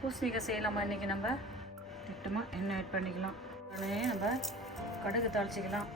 பூசணிக்காய் செய்யலாமா இன்றைக்கி நம்ம திட்டமாக எண்ணெய் ஆட் பண்ணிக்கலாம். உடனே நம்ம கடுகு தாளிச்சிக்கலாம்.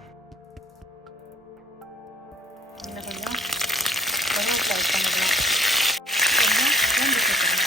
இன்னும் கொஞ்சம் கருவேப்பிலை ஆட் பண்ணிக்கலாம். கொஞ்சம் பூண்டு சேர்த்துக்கலாம்.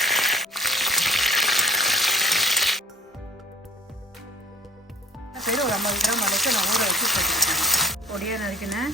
பேர் ஒரு 50 கிராம் அளவுக்கு நான் ஊற வச்சு சேர்த்துக்கிட்டேன். பொடியாக நறுக்கினேன்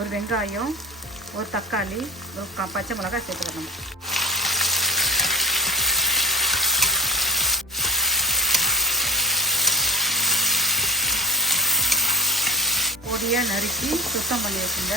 ஒரு வெங்காயம், ஒரு தக்காளி, ஒரு பச்சை மிளகாய் சேர்த்துக்கணும். பொடியாக நறுக்கி சுத்தம் பண்ணி வச்சுருந்த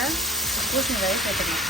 பூசணிக்காயை சேர்த்துக்கலாம்.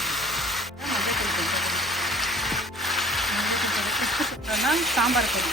மஞ்சள் தூள் சேர்த்துக்கணும். சாம்பார் பொடி.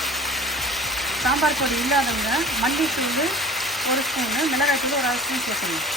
சாம்பார் பொடி இல்லாதவங்க மல்லித்தூள் ஒரு ஸ்பூனு, மிளகாய்த்தூள் ஒரு 1/2 ஸ்பூன் சேர்த்துக்கணும்.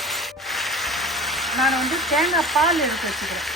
நான் வந்து தேங்காய் பால் எடுத்து வச்சுக்கிறேன்.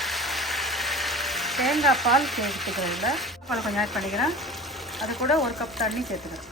தேங்காய் பால் சேர்த்துக்கிறேன். இல்லை பால் கொஞ்சம் ஆட் பண்ணிக்கிறேன். அது கூட 1 கப் தண்ணி சேர்த்துக்கிறேன்.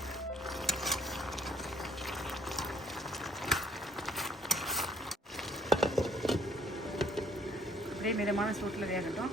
அப்படியே மிதமான சூட்டில் வேகட்டும்.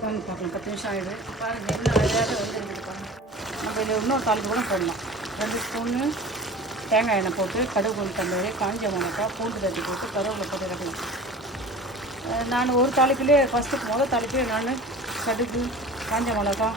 வாங்க பார்க்கலாம். 10 நிமிஷம் ஆகிடுது. பாருங்கள் என்ன அழகாக வந்து பாருங்கள். நம்ம இதில் இன்னொரு தாளிப்பு கூட போடலாம். 2 ஸ்பூனு தேங்காய் எண்ணெய் போட்டு கடுகு உளுத்தம்பருப்பு, காஞ்ச மிளகாய், பூண்டு தட்டி போட்டு கருவேப்பிலை போட்டு இறக்கலாம். நான் ஒரு தாளிப்பிலே முதல் தாளிப்பே நான் கடுகு, காஞ்ச மிளகாய்,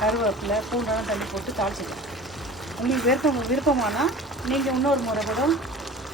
கருவேப்பிலை, பூண்டெல்லாம் தள்ளி போட்டு தாளிச்சிட்டேன். உங்களுக்கு விருப்பமானால் நீங்கள் இன்னொரு முறை கூட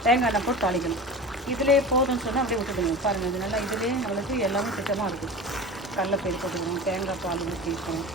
தேங்காய் எண்ணெய் போட்டு தாளிக்கணும். இதிலே போதும்னு சொன்னால் அப்படியே விட்டுடுங்க. பாருங்கள் இது நல்லா இதிலே நம்மளுக்கு எல்லாமே திட்டமாக இருக்குது. கடலைப்பயிறு போட்டுக்கணும், தேங்காய் பால் ஊற்றிக்கணும்,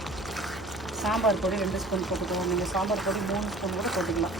சாம்பார் பொடி 2 ஸ்பூன் போட்டுக்குவோம். நீங்கள் சாம்பார் பொடி 3 ஸ்பூன் கூட போட்டுக்கலாம்.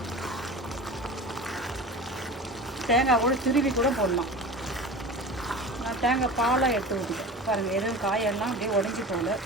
தேங்காய் கூட திருவி கூட போடலாம். நான் தேங்காய் பாலாக எடுத்து ஊற்றிட்டேன். பாருங்கள் எதுவும் காயெல்லாம் அப்படியே உடஞ்சி போகல.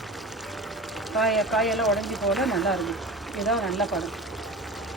காயெல்லாம் உடஞ்சி போகல, நல்லா இருக்குது. இதான் நல்ல படம்.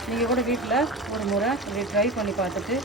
நீங்கள் கூட வீட்டில் ஒரு முறை இப்படி ட்ரை பண்ணி பார்த்துட்டு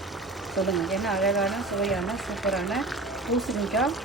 சொல்லுங்கள். என்ன அழகான சுவையான சூப்பரான பூசணிக்காய்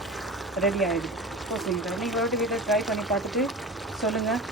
ரெடி ஆகிடும். பூசணிக்காய் நீங்கள் வீட்டில் ட்ரை பண்ணி பார்த்துட்டு சொல்லுங்கள்.